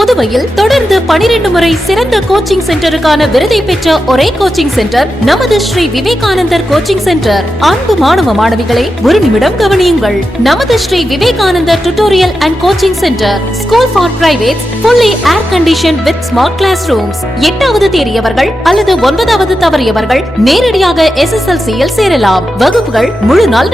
புதுவையில் தொடர்ந்து 12 முறை சிறந்த கோச்சிங் சென்டருக்கான விருதை பெற்ற ஒரே கோச்சிங் சென்டர் நமது ஸ்ரீ விவேகானந்தர் கோச்சிங் சென்டர். அன்பு மாணவ மாணவிகளை ஒரு நிமிடம் கவனியுங்கள். நமது Shri Vivekanandar tutorial and coaching centre school for privates fully air conditioned with smart classrooms. 8வது தேறியவர்கள் அல்லது 9வது தவறியவர்கள் நேரடியாக SSLC-யில் சேரலாம். வகுப்புகள் முழு நாள்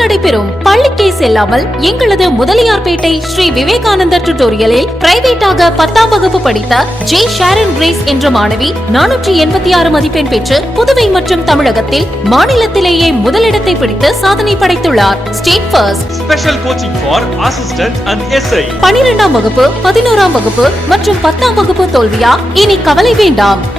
நடைபெறும். பள்ளிக்கே செல்லாமல் எங்களது முதலியார்பேட்டை ஸ்ரீ விவேகானந்தர் டியூட்டோரியலில் பிரைவேட்டாக 10ஆம் வகுப்பு படித்த ஜே ஷாரன் கிரேஸ் என்ற மாணவி 486 மதிப்பெண் பெற்று புதுவை மற்றும் தமிழகத்தில் மாநிலத்திலேயே முதலிடத்தை பிடித்து சாதனை படைத்துள்ளார். State first. Special coaching for assistant and SI. 12ஆம் வகுப்பு 11ஆம் வகுப்பு மற்றும் 10ஆம் வகுப்பு தோல்வியா? இனி கவலை வேண்டாம்.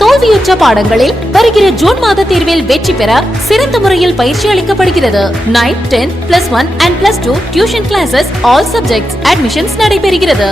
தோல்வியுற்ற பாடங்களில் வருகிற ஜூன் மாத தேர்வில் வெற்றி பெற சிறந்த முறையில் பயிற்சி அளிக்கப்படுகிறது. 9, 10, +1 and +2 tuition classes all subjects admissions நடைபெறுகிறது.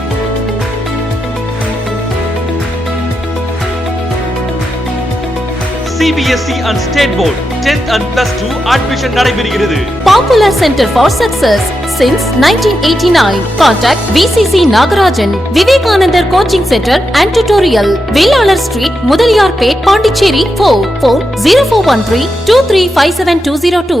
CBSE and State Board 10th and +2 admission நடைபெறுகிறது. Popular Center for Success since 1989. Contact VCC Nagarajan, Vivekanandar Coaching Center and Tutorial, Vellalar Street, Mudaliyarpet, Pondicherry 4. Phone 0413 2357202.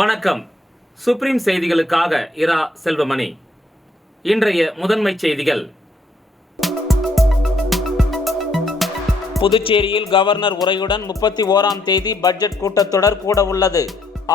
வணக்கம். Supreme செய்திகளுக்காக இரா செல்வமணி. இன்றைய முதன்மை செய்திகள். புதுச்சேரியில் governor உரையுடன் 31ஆம் தேதி பட்ஜெட் கூட்டத்தொடர் கூட உள்ளது.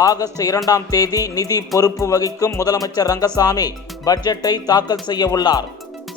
ஆகஸ்ட் 2ஆம் தேதி நிதி பொறுப்பு வகிக்கும் முதலமைச்சர் ரங்கசாமி பட்ஜெட்டை தாக்கல் செய்ய உள்ளார்.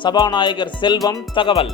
சபாநாயகர் செல்வம் தகவல்.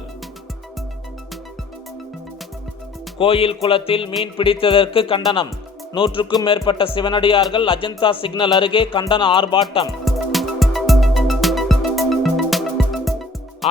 கோயில் குளத்தில் மீன் பிடித்ததற்கு கண்டனம். 100க்கும் மேற்பட்ட சிவனடியார்கள் அஜந்தா சிக்னல் அருகே கண்டன ஆர்ப்பாட்டம்.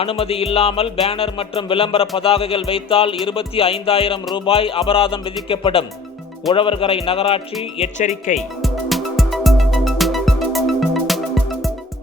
அனுமதி இல்லாமல் பேனர் மற்றும் விளம்பர பதாகைகள் வைத்தால் 25,000 ரூபாய் அபராதம் விதிக்கப்படும். உழவர்கரை நகராட்சி எச்சரிக்கை.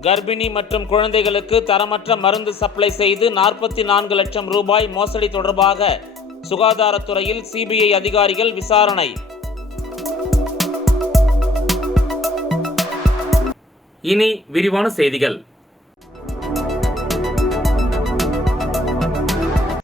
கர்ப்பிணி மற்றும் குழந்தைகளுக்கு தரமற்ற மருந்து சப்ளை செய்து 44 லட்சம் ரூபாய் மோசடி தொடர்பாக சுகாதாரத்துறையில் CBI அதிகாரிகள் விசாரணை. இனி விரிவான செய்திகள்.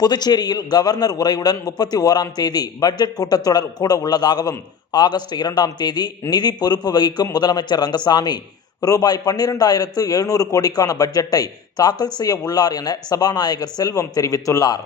புதுச்சேரியில் கவர்னர் உரையுடன் 31ஆம் தேதி பட்ஜெட் கூட்டத்தொடர் கூட உள்ளதாகவும் ஆகஸ்ட் 2ஆம் தேதி நிதி பொறுப்பு வகிக்கும் முதலமைச்சர் ரங்கசாமி ரூபாய் 12,700 கோடிக்கான பட்ஜெட்டை தாக்கல் செய்ய உள்ளார் என சபாநாயகர் செல்வம் தெரிவித்துள்ளார்.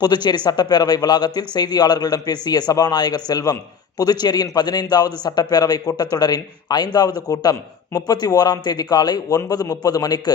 புதுச்சேரி சட்டப்பேரவை வளாகத்தில் செய்தியாளர்களிடம் பேசிய சபாநாயகர் செல்வம், புதுச்சேரியின் 15வது சட்டப்பேரவை கூட்டத்தொடரின் 5வது கூட்டம் 31ஆம் தேதி காலை 9:30 மணிக்கு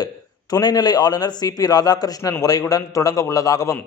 துணைநிலை ஆளுநர் CP ராதாகிருஷ்ணன் உரையுடன் தொடங்க உள்ளதாகவும்,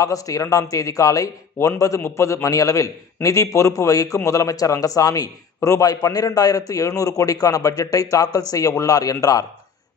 ஆகஸ்ட் 2ஆம் தேதி காலை 9:30 மணியளவில் நிதி பொறுப்பு வகிக்கும் முதலமைச்சர் ரங்கசாமி ரூபாய் 12,700 கோடிக்கான பட்ஜெட்டை தாக்கல் செய்ய உள்ளார் என்றார்.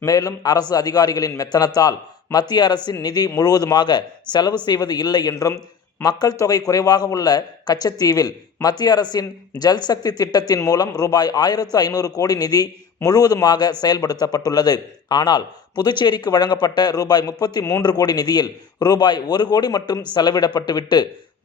மேலும் அரசு அதிகாரிகளின் மெத்தனத்தால் மத்திய அரசின் நிதி முழுவதுமாக செலவு செய்வது இல்லை என்றும், மக்கள் தொகை குறைவாக உள்ள கச்சத்தீவில் மத்திய அரசின் ஜல்சக்தி திட்டத்தின் மூலம் ரூபாய் 1,500 கோடி நிதி முழுவதுமாக செயல்படுத்தப்பட்டுள்ளது. ஆனால் புதுச்சேரிக்கு வழங்கப்பட்ட ரூபாய் 33 கோடி நிதியில் ரூபாய் 1 கோடி மட்டும் செலவிடப்பட்டுவிட்டு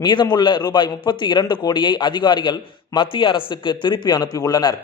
மீதமுள்ள ரூபாய் 32 கோடியை அதிகாரிகள் மத்திய அரசுக்கு திருப்பி அனுப்பியுள்ளனர்.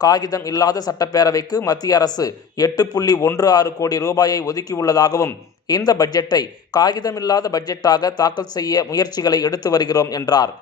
காகிதம் இல்லாத சட்டப்பேரவைக்கு மத்திய அரசு 8.16 கோடி ரூபாயை ஒதுக்கியுள்ளதாகவும், இந்த பட்ஜெட்டை காகிதமில்லாத பட்ஜெட்டாக தாக்கல் செய்ய முயற்சிகளை எடுத்து வருகிறோம் என்றார்.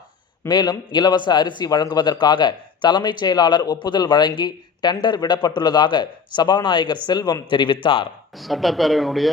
மேலும் இலவச அரிசி வழங்குவதற்காக தலைமைச் செயலாளர் ஒப்புதல் வழங்கி டெண்டர் விடப்பட்டுள்ளதாக சபாநாயகர் செல்வம் தெரிவித்தார். சட்டப்பேரவையினுடைய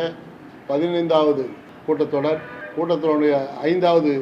15வது கூட்டத்தொடருடைய 5வது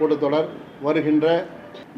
கூட்டத்தொடர் வருகின்ற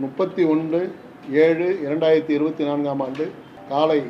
31/7/2024ஆம் ஆண்டு காலை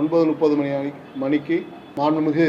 9:30 மணிக்கு மாண்புமிகு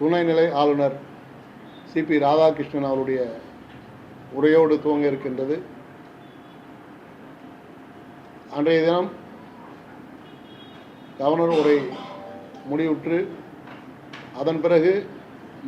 துணைநிலை ஆளுநர் CP ராதாகிருஷ்ணன் அவருடைய உரையோடு துவங்க இருக்கின்றது. அன்றைய தினம் கவர்னர் உரை முடிவுற்று அதன் பிறகு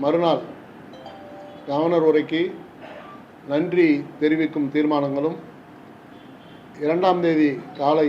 மறுநாள் கவர்னர் உரைக்கு நன்றி தெரிவிக்கும் தீர்மானங்களும் 2ஆம் தேதி காலை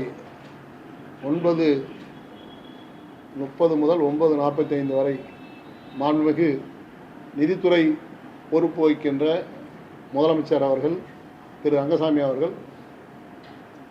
9:30 முதல் 9:45 வரை மாண்புமிகு நிதித்துறை பொறுப்பு வகிக்கின்ற முதலமைச்சர் அவர்கள் திரு ரங்கசாமி அவர்கள்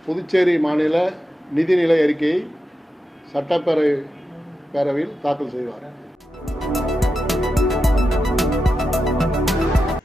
புதுச்சேரி மாநில நிதிநிலை அறிக்கையை சட்டப்பேரவையில் தாக்கல் செய்வார்.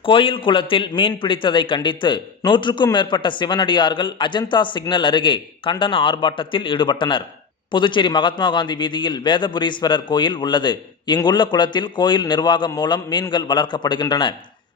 கோயில் குளத்தில் மீன் பிடித்ததை கண்டித்து 100க்கும் மேற்பட்ட சிவனடியார்கள் அஜந்தா சிக்னல் அருகே கண்டன ஆர்ப்பாட்டத்தில் ஈடுபட்டனர். புதுச்சேரி மகாத்மா காந்தி வீதியில் வேதபுரீஸ்வரர் கோயில் உள்ளது. இங்குள்ள குளத்தில் கோயில் நிர்வாகம் மூலம் மீன்கள் வளர்க்கப்படுகின்றன.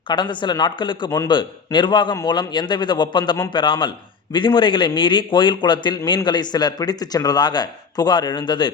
கடந்த சில நாட்களுக்கு முன்பு நிர்வாகம் மூலம் எந்தவித ஒப்பந்தமும் பெறாமல் விதிமுறைகளை மீறி கோயில் குளத்தில் மீன்களை சிலர் பிடித்துச் சென்றதாக புகார் எழுந்தது.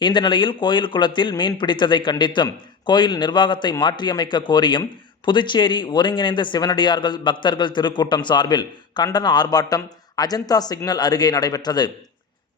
இந்த நிலையில் கோயில் குளத்தில் மீன் பிடித்ததை கண்டித்தும் கோயில் நிர்வாகத்தை மாற்றியமைக்க கோரியும் புதுச்சேரி ஒருங்கிணைந்த சிவனடியார்கள் பக்தர்கள் திருக்கூட்டம் சார்பில் கண்டன ஆர்ப்பாட்டம் அஜந்தா சிக்னல் அருகே நடைபெற்றது.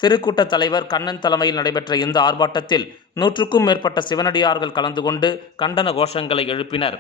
திருக்கூட்ட தலைவர் கண்ணன் தலைமையில் நடைபெற்ற இந்த ஆர்ப்பாட்டத்தில் 100க்கும் மேற்பட்ட சிவனடியார்கள் கலந்து கொண்டு கண்டன கோஷங்களை எழுப்பினர்.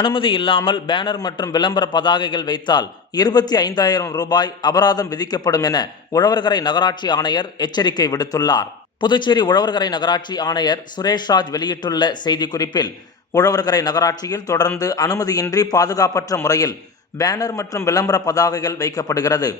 அனுமதி இல்லாமல் பேனர் மற்றும் விளம்பர பதாகைகள் வைத்தால் 25,000 ரூபாய் அபராதம் விதிக்கப்படும் என உழவர்கரை நகராட்சி ஆணையர் எச்சரிக்கை விடுத்துள்ளார். புதுச்சேரி உழவர்கரை நகராட்சி ஆணையர் சுரேஷ்ராஜ் வெளியிட்டுள்ள செய்திக்குறிப்பில், உழவர்கரை நகராட்சியில் தொடர்ந்து அனுமதியின்றி பாதுகாப்பற்ற முறையில் பேனர் மற்றும் விளம்பர பதாகைகள் வைக்கப்படுகிறது.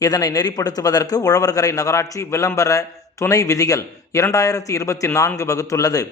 இதனை நெறிப்படுத்துவதற்கு உழவர்கரை நகராட்சி விளம்பர துணை விதிகள் 2024 வகுத்துள்ளது.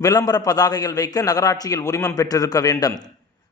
விளம்பர பதாகைகள் வைக்க நகராட்சியில் உரிமம் பெற்றிருக்க வேண்டும்.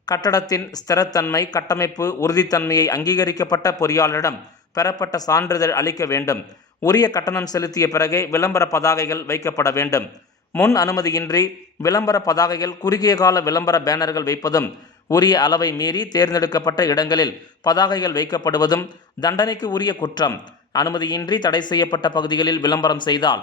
கட்டடத்தின் ஸ்திரத்தன்மை, கட்டமைப்பு உறுதித்தன்மையை அங்கீகரிக்கப்பட்ட பொறியாளரிடம் பெறப்பட்ட சான்றிதழ் அளிக்க வேண்டும். உரிய கட்டணம் செலுத்திய பிறகே விளம்பர பதாகைகள் வைக்கப்பட வேண்டும். முன் அனுமதியின்றி விளம்பர பதாகைகள், குறுகிய கால விளம்பர பேனர்கள் வைப்பதும், உரிய அளவை மீறி தேர்ந்தெடுக்கப்பட்ட இடங்களில் பதாகைகள் வைக்கப்படுவதும் தண்டனைக்கு உரிய குற்றம். அனுமதியின்றி தடை செய்யப்பட்ட பகுதிகளில் விளம்பரம் செய்தால்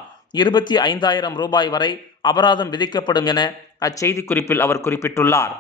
25,000 ரூபாய் வரை அபராதம் விதிக்கப்படும் என அச்செய்தி குறிப்பில் அவர் குறிப்பிட்டுள்ளார்.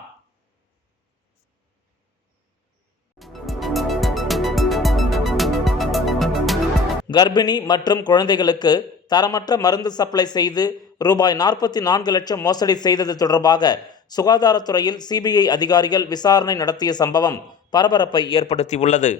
கர்ப்பிணி மற்றும் குழந்தைகளுக்கு தரமற்ற மருந்து சப்ளை செய்து ரூபாய் 44 லட்சம் மோசடி செய்தது தொடர்பாக சுகாதாரத்துறையில் சிபிஐ அதிகாரிகள் விசாரணை நடத்திய சம்பவம் பரபரப்பை ஏற்படுத்தியுள்ளது.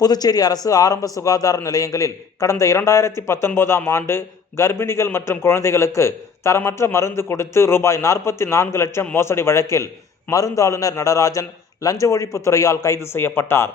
புதுச்சேரி அரசு ஆரம்ப சுகாதார நிலையங்களில் கடந்த 2019ஆம் ஆண்டு கர்ப்பிணிகள் மற்றும் குழந்தைகளுக்கு தரமற்ற மருந்து கொடுத்து ரூபாய் 44 லட்சம் மோசடி வழக்கில் மருந்தாளுநர் நடராஜன் லஞ்ச ஒழிப்புத்துறையால் கைது செய்யப்பட்டார்.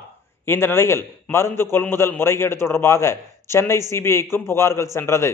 இந்த நிலையில் மருந்து கொள்முதல் முறைகேடு தொடர்பாக சென்னை சிபிஐக்கும் புகார்கள் சென்றது.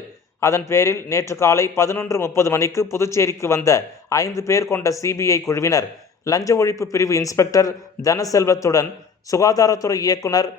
அதன் பேரில் நேற்று காலை 11:30 மணிக்கு புதுச்சேரிக்கு வந்த 5 பேர் கொண்ட சிபிஐ குழுவினர் லஞ்ச ஒழிப்பு பிரிவு இன்ஸ்பெக்டர் தனசெல்வத்துடன் சுகாதாரத்துறை இயக்குனர்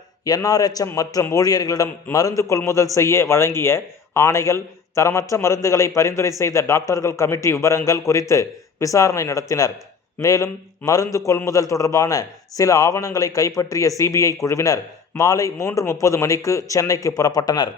NRHM மற்றும் ஊழியர்களிடம் மருந்து கொள்முதல் செய்ய வழங்கிய ஆணைகள், தரமற்ற மருந்துகளை பரிந்துரை செய்த டாக்டர்கள் கமிட்டி விவரங்கள் குறித்து விசாரணை நடத்தினர். மேலும் மருந்து கொள்முதல் தொடர்பான சில ஆவணங்களை கைப்பற்றிய சிபிஐ குழுவினர் மாலை 3:30 மணிக்கு சென்னைக்கு புறப்பட்டனர்.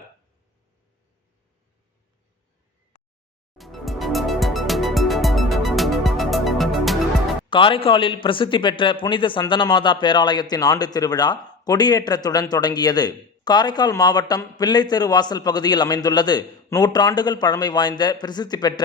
காரைக்காலில் பிரசித்தி பெற்ற புனித சந்தனமாதா பேராலயத்தின் ஆண்டு திருவிழா கொடியேற்றத்துடன் தொடங்கியது. காரைக்கால் மாவட்டம் பிள்ளைத்தெரு வாசல் பகுதியில் அமைந்துள்ளது நூற்றாண்டுகள் பழமை வாய்ந்த பிரசித்தி பெற்ற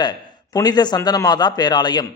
புனித சந்தனமாதா பேராலயம்.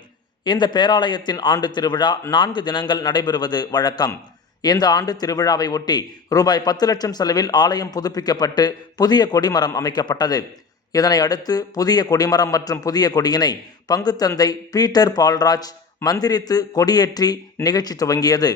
இந்த பேராலயத்தின் ஆண்டு திருவிழா 4 தினங்கள் நடைபெறுவது வழக்கம். இந்த ஆண்டு திருவிழாவை ஒட்டி ரூபாய் 10 லட்சம் செலவில் ஆலயம் புதுப்பிக்கப்பட்டு புதிய கொடிமரம் அமைக்கப்பட்டது. இதனை அடுத்து புதிய கொடிமரம் மற்றும் புதிய கொடியினை பங்குத்தந்தை பீட்டர் பால்ராஜ் மந்திரித்து கொடியேற்றி நிகழ்ச்சி துவங்கியது.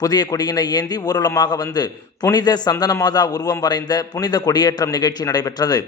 புதிய கொடியினை ஏந்தி ஊர்வலமாக வந்து புனித சந்தனமாதா உருவம் வரைந்த புனித கொடியேற்றம் நிகழ்ச்சி நடைபெற்றது.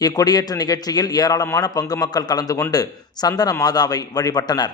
இக்கொடியேற்ற நிகழ்ச்சியில் ஏராளமான பங்கு மக்கள் கலந்து கொண்டு சந்தன மாதாவை வழிபட்டனர்.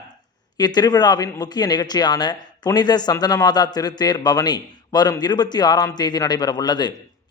இத்திருவிழாவின் முக்கிய நிகழ்ச்சியான புனித சந்தனமாதா திருத்தேர் பவனி வரும் 26ஆம் தேதி நடைபெறவுள்ளது.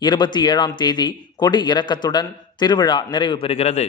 27ஆம் தேதி கொடி இறக்கத்துடன் திருவிழா நிறைவு பெறுகிறது.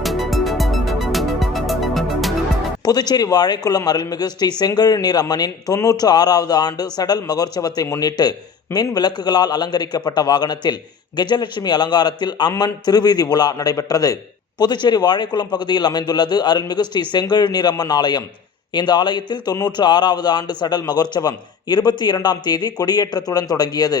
புதுச்சேரி வாழைக்குளம் அருள்மிகு ஸ்ரீ செங்கழுநீர் அம்மனின் 96வது ஆண்டு சடல் மகோற்சவத்தை முன்னிட்டு மின் விளக்குகளால் அலங்கரிக்கப்பட்ட வாகனத்தில் கஜலட்சுமி அலங்காரத்தில் அம்மன் திருவீதி உலா நடைபெற்றது. புதுச்சேரி வாழைக்குளம் பகுதியில் அமைந்துள்ளது அருள்மிகு ஸ்ரீ செங்கழுநீர் அம்மன் ஆலயம். இந்த ஆலயத்தில் 96வது ஆண்டு சடல் மகோற்சவம் 22ஆம் தேதி கொடியேற்றத்துடன் தொடங்கியது.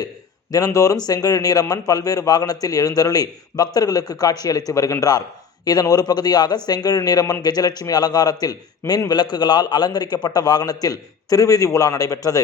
தினந்தோறும் செங்கழு நீரம்மன் பல்வேறு வாகனத்தில் எழுந்தருளி பக்தர்களுக்கு காட்சியளித்து வருகின்றார். இதன் ஒரு பகுதியாக செங்கழு நீரம்மன் கஜலட்சுமி அலங்காரத்தில் மின் விளக்குகளால் அலங்கரிக்கப்பட்ட வாகனத்தில் திருவீதி உலா நடைபெற்றது.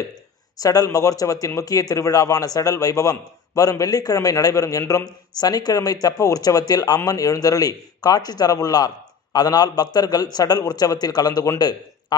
செடல் மகோற்சவத்தின் முக்கிய திருவிழாவான செடல் வைபவம் வரும் வெள்ளிக்கிழமை நடைபெறும் என்றும் சனிக்கிழமை தெப்ப உற்சவத்தில் அம்மன் எழுந்தருளி காட்சி தரவுள்ளார். அதனால் பக்தர்கள் செடல் உற்சவத்தில் கலந்து கொண்டு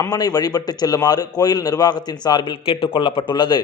அம்மனை வழிபட்டு செல்லுமாறு கோயில் நிர்வாகத்தின் சார்பில் கேட்டுக்கொள்ளப்பட்டுள்ளது.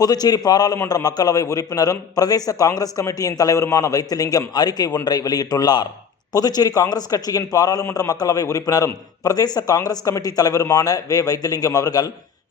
புதுச்சேரி பாராளுமன்ற மக்களவை உறுப்பினரும் பிரதேச காங்கிரஸ் கமிட்டியின் தலைவருமான வைத்திலிங்கம் அறிக்கை ஒன்றை வெளியிட்டுள்ளார். புதுச்சேரி காங்கிரஸ் கட்சியின் பாராளுமன்ற மக்களவை உறுப்பினரும் பிரதேச காங்கிரஸ் கமிட்டி தலைவருமான வைத்திலிங்கம் அவர்கள்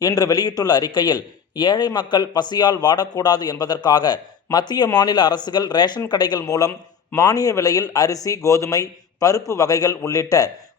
இன்று வெளியிட்டுள்ள அறிக்கையில், ஏழை மக்கள் பசியால் வாடக்கூடாது என்பதற்காக மத்திய மாநில அரசுகள் ரேஷன் கடைகள் மூலம் மானிய விலையில் அரிசி, கோதுமை, பருப்பு வகைகள் உள்ளிட்ட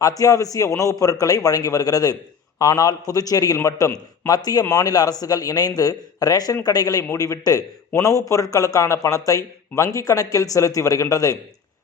அத்தியாவசிய உணவுப் பொருட்களை வழங்கி வருகிறது. ஆனால் புதுச்சேரியில் மட்டும் மத்திய மாநில அரசுகள் இணைந்து ரேஷன் கடைகளை மூடிவிட்டு உணவுப் பொருட்களுக்கான பணத்தை வங்கிக் கணக்கில் செலுத்தி வருகின்றது.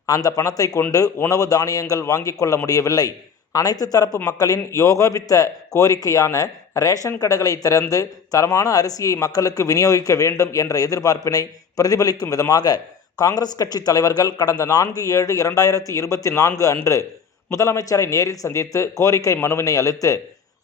அந்த பணத்தை கொண்டு உணவு தானியங்கள் வாங்கிக் கொள்ள முடியவில்லை. அனைத்து தரப்பு மக்களின் யோகோபித்த கோரிக்கையான ரேஷன் கடைகளை திறந்து தரமான அரிசியை மக்களுக்கு விநியோகிக்க வேண்டும் என்ற எதிர்பார்ப்பினை பிரதிபலிக்கும் விதமாக காங்கிரஸ் கட்சி தலைவர்கள் கடந்த 4/7/2024 அன்று முதலமைச்சரை நேரில் சந்தித்து கோரிக்கை மனுவினை அளித்து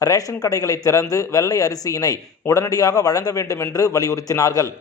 ரேஷன் கடைகளை திறந்து வெள்ளை அரிசியினை உடனடியாக வழங்க வேண்டும் என்று வலியுறுத்தினார்கள்.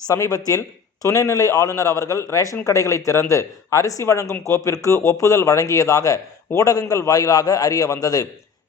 சமீபத்தில் துணைநிலை ஆளுநர் அவர்கள் ரேஷன் கடைகளை திறந்து அரிசி வழங்கும் கோப்பிற்கு ஒப்புதல் வழங்கியதாக ஊடகங்கள் வாயிலாக அறிய வந்தது.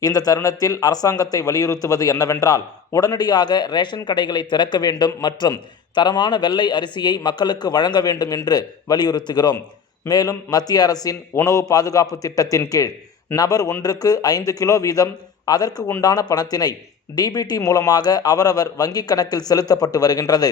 இந்த தருணத்தில் அரசாங்கத்தை வலியுறுத்துவது என்னவென்றால், உடனடியாக ரேஷன் கடைகளை திறக்க வேண்டும் மற்றும் தரமான வெள்ளை அரிசியை மக்களுக்கு வழங்க வேண்டும் என்று வலியுறுத்துகிறோம். மேலும் மத்திய அரசின் உணவு பாதுகாப்பு திட்டத்தின் கீழ் நபர் ஒன்றுக்கு 5 கிலோ வீதம் அதற்கு உண்டான பணத்தினை டிபிடி மூலமாக அவரவர் வங்கிக் கணக்கில் செலுத்தப்பட்டு வருகின்றது.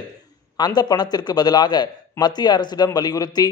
அந்த பணத்திற்கு பதிலாக மத்திய அரசிடம் வலியுறுத்தி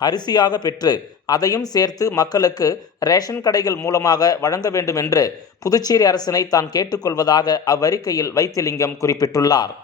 அரிசியாக பெற்று அதையும் சேர்த்து மக்களுக்கு ரேஷன் கடைகள் மூலமாக வழங்க வேண்டும் என்று புதுச்சேரி அரசினை தான் கேட்டுக்கொள்வதாக அவ்வறிக்கையில் வைத்திலிங்கம் குறிப்பிட்டுள்ளார்.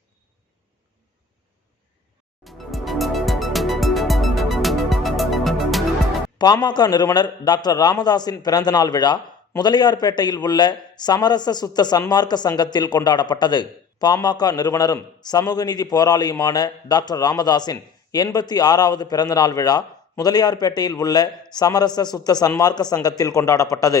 பாமக நிறுவனர் டாக்டர் ராமதாஸின் பிறந்தநாள் விழா முதலியார்பேட்டையில் உள்ள சமரச சுத்த சன்மார்க்க சங்கத்தில் கொண்டாடப்பட்டது. பாமக நிறுவனரும் சமூக நீதி போராளியுமான டாக்டர் ராமதாஸின் 86வது பிறந்தநாள் விழா முதலியார்பேட்டையில் உள்ள சமரச சுத்த சன்மார்க்க சங்கத்தில் கொண்டாடப்பட்டது.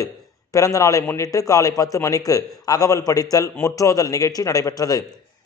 பிறந்தநாளை முன்னிட்டு காலை 10 மணிக்கு அகவல் படித்தல், முற்றோதல் நிகழ்ச்சி நடைபெற்றது.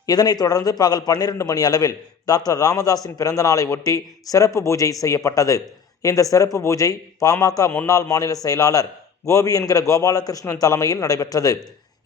இதனைத் தொடர்ந்து பகல் 12 மணி அளவில் டாக்டர் ராமதாஸின் பிறந்தநாளை ஒட்டி சிறப்பு பூஜை செய்யப்பட்டது. இந்த சிறப்பு பூஜை பாமக முன்னாள் மாநில செயலாளர் கோபி என்கிற கோபாலகிருஷ்ணன் தலைமையில் நடைபெற்றது.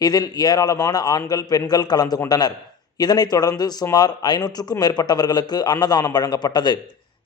இதில் ஏராளமான ஆண்கள், பெண்கள் கலந்து கொண்டனர். இதனைத் தொடர்ந்து சுமார் 500க்கும் மேற்பட்டவர்களுக்கு அன்னதானம் வழங்கப்பட்டது.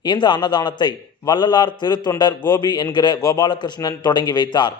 இந்த அன்னதானத்தை வள்ளலார் திருத்தொண்டர் கோபி என்கிற கோபாலகிருஷ்ணன் தொடங்கி வைத்தார்.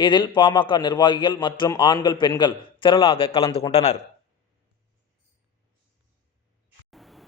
இதில் பாமக நிர்வாகிகள் மற்றும் ஆண்கள், பெண்கள் திரளாக கலந்து கொண்டனர்.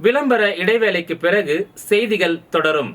விளம்பர இடைவேளைக்கு பிறகு செய்திகள் தொடரும்.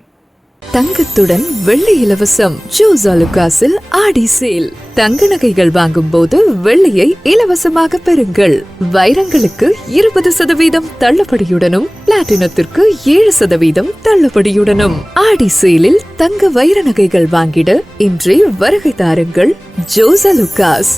தங்கத்துடன் வெள்ளி இலவசம். ஜோஸ் ஆலுகாஸில் ஆடி சேல். தங்க நகைகள் வாங்கும் போது வெள்ளியை இலவசமாக பெறுங்கள். வைரங்களுக்கு 20% தள்ளுபடியுடனும் பிளாட்டினத்திற்கு 7% தள்ளுபடியுடனும் ஆடி சேலில் தங்க வைர நகைகள் வாங்கிட இன்றே வருகை தாருங்கள். ஜோஸ் ஆலுகாஸ்.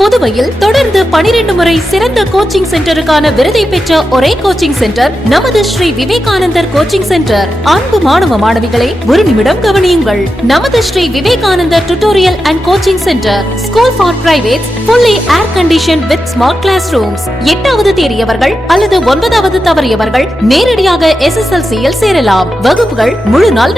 புதுவையில் தொடர்ந்து 12 முறை சிறந்த கோச்சிங் சென்டருக்கான விருதை பெற்ற ஒரே கோச்சிங் சென்டர் நமது ஸ்ரீ விவேகானந்தர் கோச்சிங் சென்டர். அன்பு மாணவ மாணவிகளை ஒரு நிமிடம் கவனியுங்கள். நமது Shri Vivekanandar tutorial and coaching centre school for privates, fully air conditioned with smart classrooms. 8வது தேறியவர்கள் அல்லது 9வது தவறியவர்கள் நேரடியாக SSLC-யில் சேரலாம். வகுப்புகள் முழு நாள்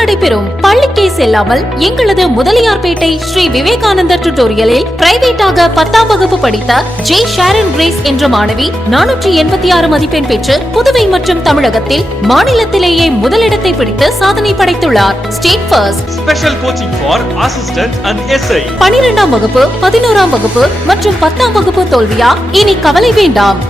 நடைபெறும். பள்ளிக்கே செல்லாமல் எங்களது முதலியார்பேட்டை ஸ்ரீ விவேகானந்தர் டியூட்டோரியலில் பிரைவேட்டாக 10ஆம் வகுப்பு படித்த ஜே ஷாரன் கிரேஸ் என்ற மாணவி 486 மதிப்பெண் பெற்று புதுவை மற்றும் தமிழகத்தில் மாநிலத்திலேயே முதலிடத்தை பிடித்து சாதனை படைத்துள்ளார். State first. Special coaching for assistant and SI. 12ஆம் வகுப்பு, 11ஆம் வகுப்பு மற்றும் 10ஆம் வகுப்பு தோல்வியா? இனி கவலை வேண்டாம்.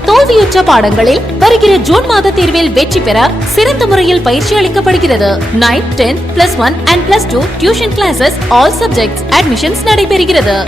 தோல்வியுற்ற பாடங்களில் வருகிற ஜூன் மாத தேர்வில் வெற்றி பெற சிறந்த முறையில் பயிற்சி அளிக்கப்படுகிறது. 9, 10, +1 and +2 tuition classes, all subjects admissions நடைபெறுகிறது.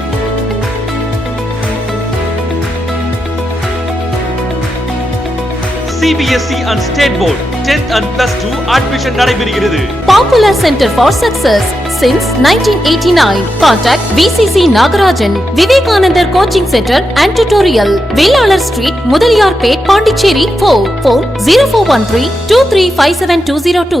CBSE and State Board 10th and Plus 2 admission நடைபெறுகிறது. Popular Center for Success since 1989. Contact VCC Nagarajan, Vivekanandar Coaching Center and Tutorial, Vellalar Street, Mudaliyarpet, Pondicherry 4. Phone 0413-2357-202.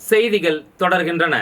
செய்திகள் தொடர்கின்றன.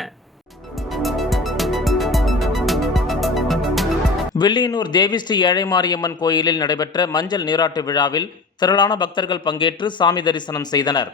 வில்லியனூர் தேவிஸ்ரீ ஏழை மாரியம்மன் கோயிலில் நடைபெற்ற மஞ்சள் நீராட்டு விழாவில் திரளான பக்தர்கள் பங்கேற்று சாமி தரிசனம் செய்தனர்.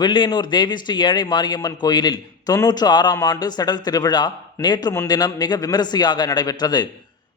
வில்லியனூர் தேவிஸ்ரீ ஏழை மாரியம்மன் கோயிலில் 96ஆம் ஆண்டு செடல் திருவிழா நேற்று முன்தினம் மிக விமரிசையாக நடைபெற்றது.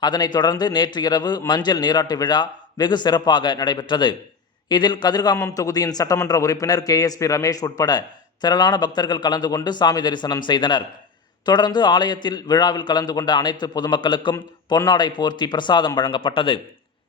அதனைத் தொடர்ந்து நேற்று இரவு மஞ்சள் நீராட்டு விழா வெகு சிறப்பாக நடைபெற்றது. இதில் கதிர்காமம் தொகுதியின் சட்டமன்ற உறுப்பினர் KSP ரமேஷ் உட்பட திரளான பக்தர்கள் கலந்து கொண்டு சாமி தரிசனம் செய்தனர். தொடர்ந்து ஆலயத்தில் விழாவில் கலந்து கொண்ட அனைத்து பொதுமக்களுக்கும் பொன்னாடை போர்த்தி பிரசாதம் வழங்கப்பட்டது.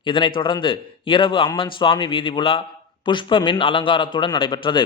இதனைத் தொடர்ந்து இரவு அம்மன் சுவாமி வீதி உலா புஷ்ப மின் அலங்காரத்துடன் நடைபெற்றது.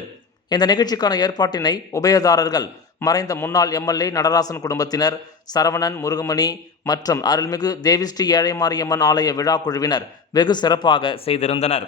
இந்த நிகழ்ச்சிக்கான ஏற்பாட்டினை உபயதாரர்கள் மறைந்த முன்னாள் MLA நடராசன் குடும்பத்தினர், சரவணன், முருகமணி மற்றும் அருள்மிகு தேவிஸ்ரீ ஏழை மாரியம்மன் ஆலய விழா குழுவினர் வெகு சிறப்பாக செய்திருந்தனர்.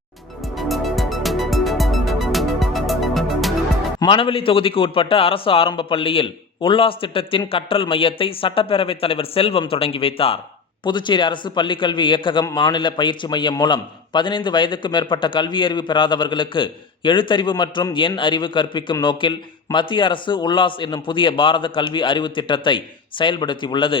மணவெளி தொகுதிக்கு உட்பட்ட அரசு ஆரம்ப பள்ளியில் உல்லாஸ் திட்டத்தின் கற்றல் மையத்தை சட்டப்பேரவைத் தலைவர் செல்வம் தொடங்கி வைத்தார். புதுச்சேரி அரசு பள்ளிக்கல்வி இயக்ககம் மாநில பயிற்சி மையம் மூலம் 15 வயதுக்கு மேற்பட்ட கல்வியறிவு பெறாதவர்களுக்கு எழுத்தறிவு மற்றும் எண் அறிவு கற்பிக்கும் நோக்கில் மத்திய அரசு உல்லாஸ் என்னும் புதிய பாரத கல்வி அறிவு திட்டத்தை செயல்படுத்தியுள்ளது.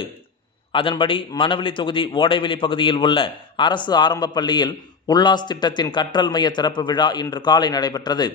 அதன்படி மணவெளி தொகுதி ஓடைவெளி பகுதியில் உள்ள அரசு ஆரம்ப பள்ளியில் உல்லாஸ் திட்டத்தின் கற்றல் மைய திறப்பு விழா இன்று காலை நடைபெற்றது.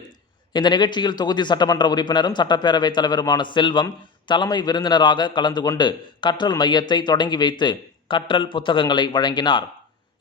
இந்த நிகழ்ச்சியில் தொகுதி சட்டமன்ற உறுப்பினரும் சட்டப்பேரவைத் தலைவருமான செல்வம் தலைமை விருந்தினராக கலந்து கொண்டு கற்றல் மையத்தை தொடங்கி வைத்து கற்றல் புத்தகங்களை வழங்கினார்.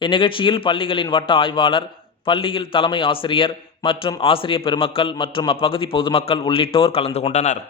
இந்நிகழ்ச்சியில் பள்ளிகளின் வட்ட ஆய்வாளர், பள்ளியில் தலைமை ஆசிரியர் மற்றும் ஆசிரிய பெருமக்கள் மற்றும் அப்பகுதி பொதுமக்கள் உள்ளிட்டோர் கலந்து கொண்டனர்.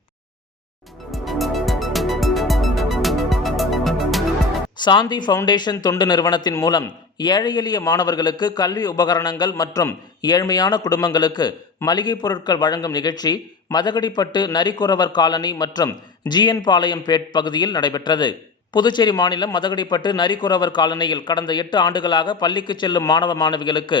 சாந்தி ஃபவுண்டேஷன் தொண்டு நிறுவனத்தின் மூலம் ஏழை எளிய மாணவர்களுக்கு கல்வி உபகரணங்கள் மற்றும் ஏழ்மையான குடும்பங்களுக்கு மளிகை பொருட்கள் வழங்கும் நிகழ்ச்சி மதகடிப்பட்டு நரிக்குறவர் காலனி மற்றும் GN பாளையம் பேட் பகுதியில் நடைபெற்றது. புதுச்சேரி மாநிலம் மதகடிப்பட்டு நரிக்குறவர் காலனியில் கடந்த 8 ஆண்டுகளாக பள்ளிக்கு செல்லும் மாணவ மாணவிகளுக்கு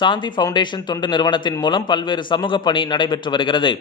சாந்தி ஃபவுண்டேஷன் தொண்டு நிறுவனத்தின் மூலம் பல்வேறு சமூக பணி நடைபெற்று வருகிறது.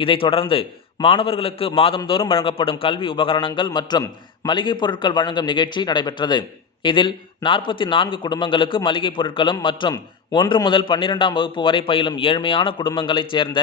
இதைத் தொடர்ந்து மாணவர்களுக்கு மாதந்தோறும் வழங்கப்படும் கல்வி உபகரணங்கள் மற்றும் மளிகை பொருட்கள் வழங்கும் நிகழ்ச்சி நடைபெற்றது. இதில் 44 குடும்பங்களுக்கு மளிகை பொருட்களும் மற்றும் 1 முதல் 12ஆம் வகுப்பு வரை பயிலும் ஏழ்மையான குடும்பங்களைச் சேர்ந்த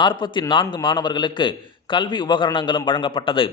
44 மாணவர்களுக்கு கல்வி உபகரணங்களும் வழங்கப்பட்டது.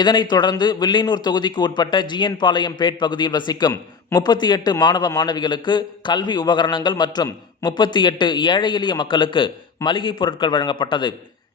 இதனைத் தொடர்ந்து வில்லியனூர் தொகுதிக்கு உட்பட்ட GN பாளையம் பேட் பகுதியில் வசிக்கும் 38 மாணவ மாணவிகளுக்கு கல்வி உபகரணங்கள் மற்றும் 38 ஏழை எளிய மக்களுக்கு மளிகை பொருட்கள் வழங்கப்பட்டது.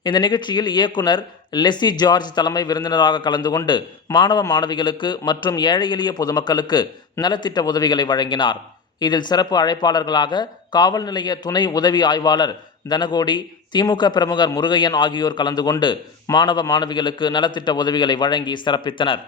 இந்த நிகழ்ச்சியில் இயக்குனர் லெஸ்ஸி ஜார்ஜ் தலைமை விருந்தினராக கலந்து கொண்டு மாணவ மாணவிகளுக்கு மற்றும் ஏழை எளிய பொதுமக்களுக்கு நலத்திட்ட உதவிகளை வழங்கினார். இதில் சிறப்பு அழைப்பாளர்களாக காவல் நிலைய துணை உதவி ஆய்வாளர் தனகோடி, திமுக பிரமுகர் முருகையன் ஆகியோர் கலந்து கொண்டு மாணவ மாணவிகளுக்கு நலத்திட்ட உதவிகளை வழங்கி சிறப்பித்தனர்.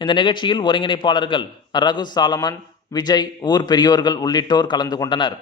இந்த நிகழ்ச்சியில் ஒருங்கிணைப்பாளர்கள் ரகு சாலமன், விஜய், ஊர் பெரியோர்கள் உள்ளிட்டோர் கலந்து கொண்டனர்.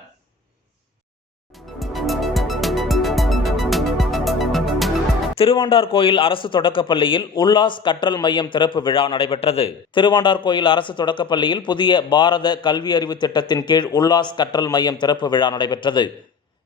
திருவாண்டார் கோயில் அரசு தொடக்கப்பள்ளியில் உல்லாஸ் கற்றல் மையம் திறப்பு விழா நடைபெற்றது. திருவாண்டார் கோயில் அரசு தொடக்கப்பள்ளியில் புதிய பாரத கல்வி அறிவு திட்டத்தின் கீழ் உல்லாஸ் கற்றல் மையம் திறப்பு விழா நடைபெற்றது.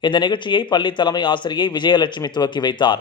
இந்த நிகழ்ச்சியை பள்ளி தலைமை ஆசிரியை விஜயலட்சுமி துவக்கி வைத்தார்.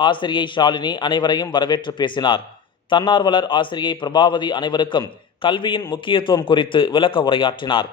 ஆசிரியை ஷாலினி அனைவரையும் வரவேற்று பேசினார். தன்னார்வலர் ஆசிரியை பிரபாவதி அனைவருக்கும் கல்வியின் முக்கியத்துவம் குறித்து விளக்க உரையாற்றினார்.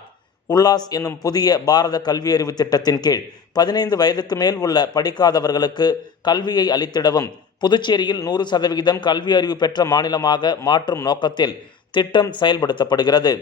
உல்லாஸ் என்னும் புதிய பாரத கல்வி அறிவு திட்டத்தின் கீழ் 15 வயதுக்கு மேல் உள்ள படிக்காதவர்களுக்கு கல்வியை அளித்திடவும் புதுச்சேரியில் 100% கல்வி அறிவு பெற்ற மாநிலமாக மாற்றும் நோக்கத்தில் திட்டம் செயல்படுத்தப்படுகிறது.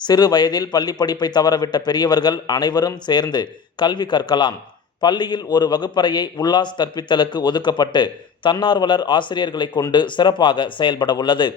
சிறு வயதில் பள்ளி படிப்பை தவறவிட்ட பெரியவர்கள் அனைவரும் சேர்ந்து கல்வி கற்கலாம். பள்ளியில் ஒரு வகுப்பறையை உல்லாஸ் கற்பித்தலுக்கு ஒதுக்கப்பட்டு தன்னார்வலர் ஆசிரியர்களை கொண்டு சிறப்பாக செயல்பட உள்ளது.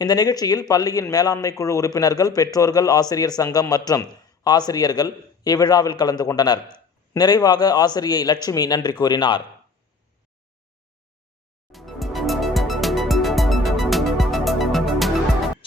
இந்த நிகழ்ச்சியில் பள்ளியின் மேலாண்மை குழு உறுப்பினர்கள், பெற்றோர்கள், ஆசிரியர் சங்கம் மற்றும் ஆசிரியர்கள் இவ்விழாவில் கலந்து கொண்டனர். நிறைவாக ஆசிரியை லட்சுமி நன்றி கூறினார்.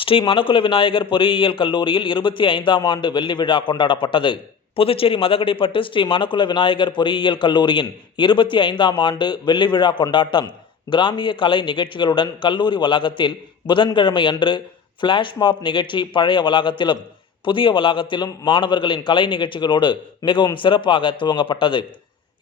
ஸ்ரீ மணக்குள விநாயகர் பொறியியல் கல்லூரியில் 25ஆம் ஆண்டு வெள்ளி விழா கொண்டாடப்பட்டது. புதுச்சேரி மதகடிப்பட்டு ஸ்ரீ மணக்குள விநாயகர் பொறியியல் கல்லூரியின் 25ஆம் ஆண்டு வெள்ளி விழா கொண்டாட்டம் கிராமிய கலை நிகழ்ச்சிகளுடன் கல்லூரி வளாகத்தில் புதன்கிழமை அன்று ஃபிளாஷ் மாப் நிகழ்ச்சி பழைய வளாகத்திலும், புதிய வளாகத்திலும் மாணவர்களின் கலை நிகழ்ச்சிகளோடு மிகவும் சிறப்பாக துவங்கப்பட்டது.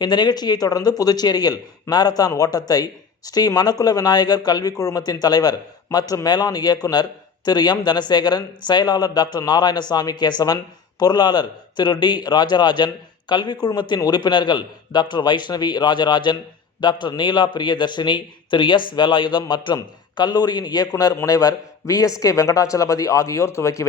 இந்த நிகழ்ச்சியை தொடர்ந்து புதுச்சேரியில் மாரத்தான் ஓட்டத்தை ஸ்ரீ மணக்குள விநாயகர் கல்விக் குழுமத்தின் தலைவர் மற்றும் மேலாண் இயக்குனர் திரு எம் தனசேகரன், செயலாளர் டாக்டர் நாராயணசாமி கேசவன், பொருளாளர் திரு டி ராஜராஜன், கல்விக் குழுமத்தின் உறுப்பினர்கள் டாக்டர் வைஷ்ணவி ராஜராஜன், டாக்டர் நீலா பிரியதர்ஷினி, திரு எஸ் வேலாயுதம் மற்றும் கல்லூரியின் இயக்குனர் முனைவர் VSK வெங்கடாச்சலபதி ஆகியோர் துவக்கி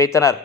வைத்தனர்.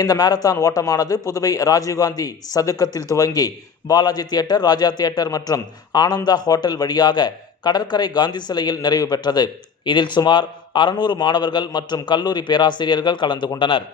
இந்த மாரத்தான் ஓட்டமானது புதுவை ராஜீவ்காந்தி சதுக்கத்தில் துவங்கி பாலாஜி தியேட்டர், ராஜா தியேட்டர் மற்றும் ஆனந்தா ஹோட்டல் வழியாக கடற்கரை காந்தி சிலையில் நிறைவு பெற்றது. இதில் சுமார் 600 மாணவர்கள் மற்றும் கல்லூரி பேராசிரியர்கள் கலந்து கொண்டனர்.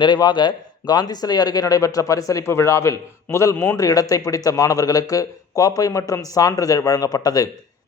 நிறைவாக காந்தி சிலை அருகே நடைபெற்ற பரிசளிப்பு விழாவில் முதல் 3 இடத்தை பிடித்த மாணவர்களுக்கு கோப்பை மற்றும் சான்றிதழ் வழங்கப்பட்டது.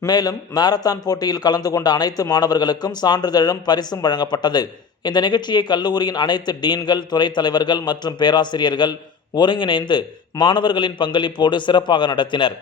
மேலும் மாரத்தான் போட்டியில் கலந்து கொண்ட அனைத்து மாணவர்களுக்கும் சான்றிதழும் பரிசும் வழங்கப்பட்டது. இந்த நிகழ்ச்சியை கல்லூரியின் அனைத்து டீன்கள், துறை தலைவர்கள் மற்றும் பேராசிரியர்கள் ஒருங்கிணைந்து மாணவர்களின் பங்களிப்போடு சிறப்பாக நடத்தினர்.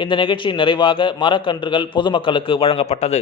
இந்த நிகழ்ச்சியின் நிறைவாக மரக்கன்றுகள் பொதுமக்களுக்கு வழங்கப்பட்டது.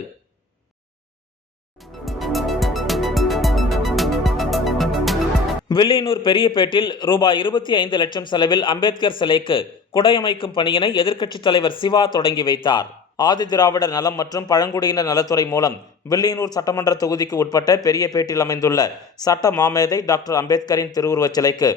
வில்லியனூர் பெரியபேட்டில் ரூபாய் 25 லட்சம் செலவில் அம்பேத்கர் சிலைக்கு குடையமைக்கும் பணியினை எதிர்க்கட்சித் தலைவர் சிவா தொடங்கி வைத்தார். ஆதி திராவிடர் நலம் மற்றும் பழங்குடியினர் நலத்துறை மூலம் வில்லியனூர் சட்டமன்ற தொகுதிக்கு உட்பட்ட பெரியபேட்டில் அமைந்துள்ள சட்ட மாமேதை டாக்டர் அம்பேத்கரின் திருவுருவச் சிலைக்கு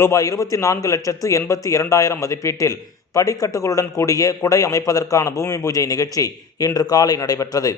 ரூபாய் 24,82,000 மதிப்பீட்டில் படிக்கட்டுகளுடன் கூடிய குடை அமைப்பதற்கான பூமி பூஜை நிகழ்ச்சி இன்று காலை நடைபெற்றது.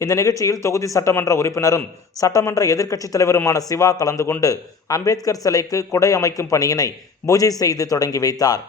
இந்த நிகழ்ச்சியில் தொகுதி சட்டமன்ற உறுப்பினரும் சட்டமன்ற எதிர்க்கட்சித் தலைவருமான சிவா கலந்து கொண்டு அம்பேத்கர் சிலைக்கு குடை அமைக்கும் பணியினை பூஜை செய்து தொடங்கி வைத்தார்.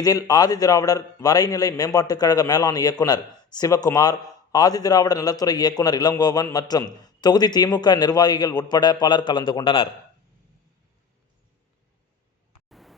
இதில் ஆதி திராவிடர் வரைநிலை மேம்பாட்டுக் கழக மேலாண் இயக்குனர் சிவகுமார், ஆதி திராவிடர் நலத்துறை இயக்குனர் இளங்கோவன் மற்றும் தொகுதி திமுக நிர்வாகிகள் உட்பட பலர் கலந்து கொண்டனர்.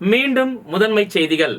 மீண்டும் முதன்மை செய்திகள்.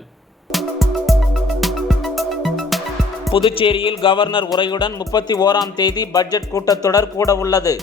புதுச்சேரியில் கவர்னர் உரையுடன் 31ஆம் தேதி பட்ஜெட் கூட்டத்தொடர் கூட உள்ளது.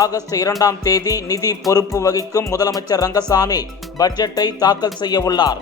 ஆகஸ்ட் 2ஆம் தேதி நிதி பொறுப்பு வகிக்கும் முதலமைச்சர் ரங்கசாமி பட்ஜெட்டை தாக்கல் செய்ய உள்ளார்.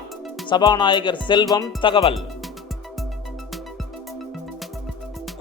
சபாநாயகர் செல்வம் தகவல்.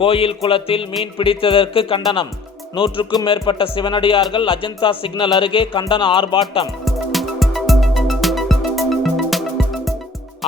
கோயில் குளத்தில் மீன் பிடித்ததற்கு கண்டனம். 100க்கும் மேற்பட்ட சிவனடியார்கள் அஜந்தா சிக்னல் அருகே கண்டன ஆர்ப்பாட்டம்.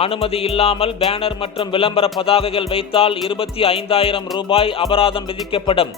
அனுமதி இல்லாமல் பேனர் மற்றும் விளம்பர பதாகைகள் வைத்தால் 25,000 ரூபாய் அபராதம் விதிக்கப்படும்.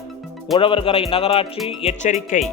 உழவர்கரை நகராட்சி எச்சரிக்கை.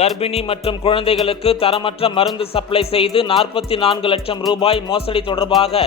கர்ப்பிணி மற்றும் குழந்தைகளுக்கு தரமற்ற மருந்து சப்ளை செய்து 44 லட்சம் ரூபாய் மோசடி தொடர்பாக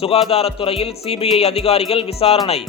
சுகாதாரத்துறையில் CBI அதிகாரிகள் விசாரணை.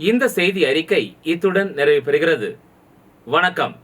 இந்த செய்தி அறிக்கை இத்துடன் நிறைவு பெறுகிறது. வணக்கம்.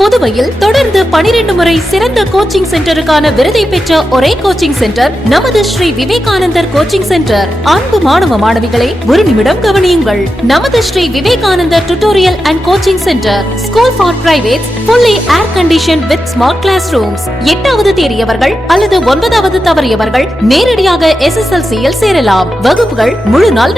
புதுவையில் தொடர்ந்து 12 முறை சிறந்த கோச்சிங் சென்டருக்கான விருதை பெற்ற ஒரே கோச்சிங் சென்டர் நமது ஸ்ரீ விவேகானந்தர் கோச்சிங் சென்டர். அன்பு மாணவ மாணவிகளை ஒரு நிமிடம் கவனியுங்கள். நமது Shri Vivekanandar tutorial and coaching centre school for privates, fully air conditioned with smart classrooms. 8வது தேறியவர்கள் அல்லது 9வது தவறியவர்கள் நேரடியாக SSLC-யில் சேரலாம். வகுப்புகள் முழு நாள்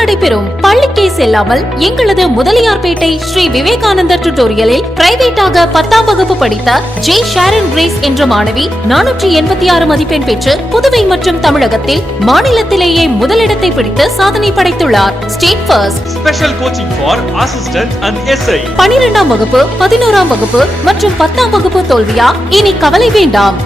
நடைபெறும். பள்ளிக்கே செல்லாமல் எங்களது முதலியார்பேட்டை ஸ்ரீ விவேகானந்தர் டியூட்டோரியலில் பிரைவேட்டாக 10ஆம் வகுப்பு படித்த ஜே ஷாரன் கிரேஸ் என்ற மாணவி 486 மதிப்பெண் பெற்று புதுவை மற்றும் தமிழகத்தில் மாநிலத்திலேயே முதலிடத்தை பிடித்து சாதனை படைத்துள்ளார். State first. Special coaching for assistant and SI. 12ஆம் வகுப்பு, 11ஆம் வகுப்பு மற்றும் 10ஆம் வகுப்பு தோல்வியா? இனி கவலை வேண்டாம்.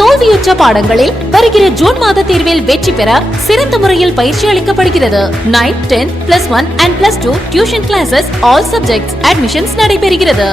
தோல்வியுற்ற பாடங்களில் வருகிற ஜூன் மாத தேர்வில் வெற்றி பெற சிறந்த முறையில் பயிற்சி அளிக்கப்படுகிறது. 9th, 10th, +1 and +2 tuition classes, all subjects admissions நடைபெறுகிறது.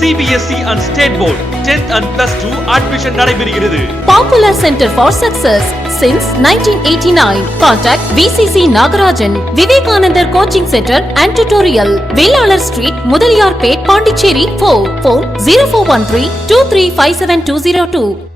CBSE and State Board 10th and +2 admission நடைபெறுகிறது. Popular Center for Success since 1989. Contact VCC Nagarajan, Vivekanandar Coaching Center and Tutorial, Velalar Street, Mudaliyarpet, Pondicherry 4. Phone 0413 2357 202.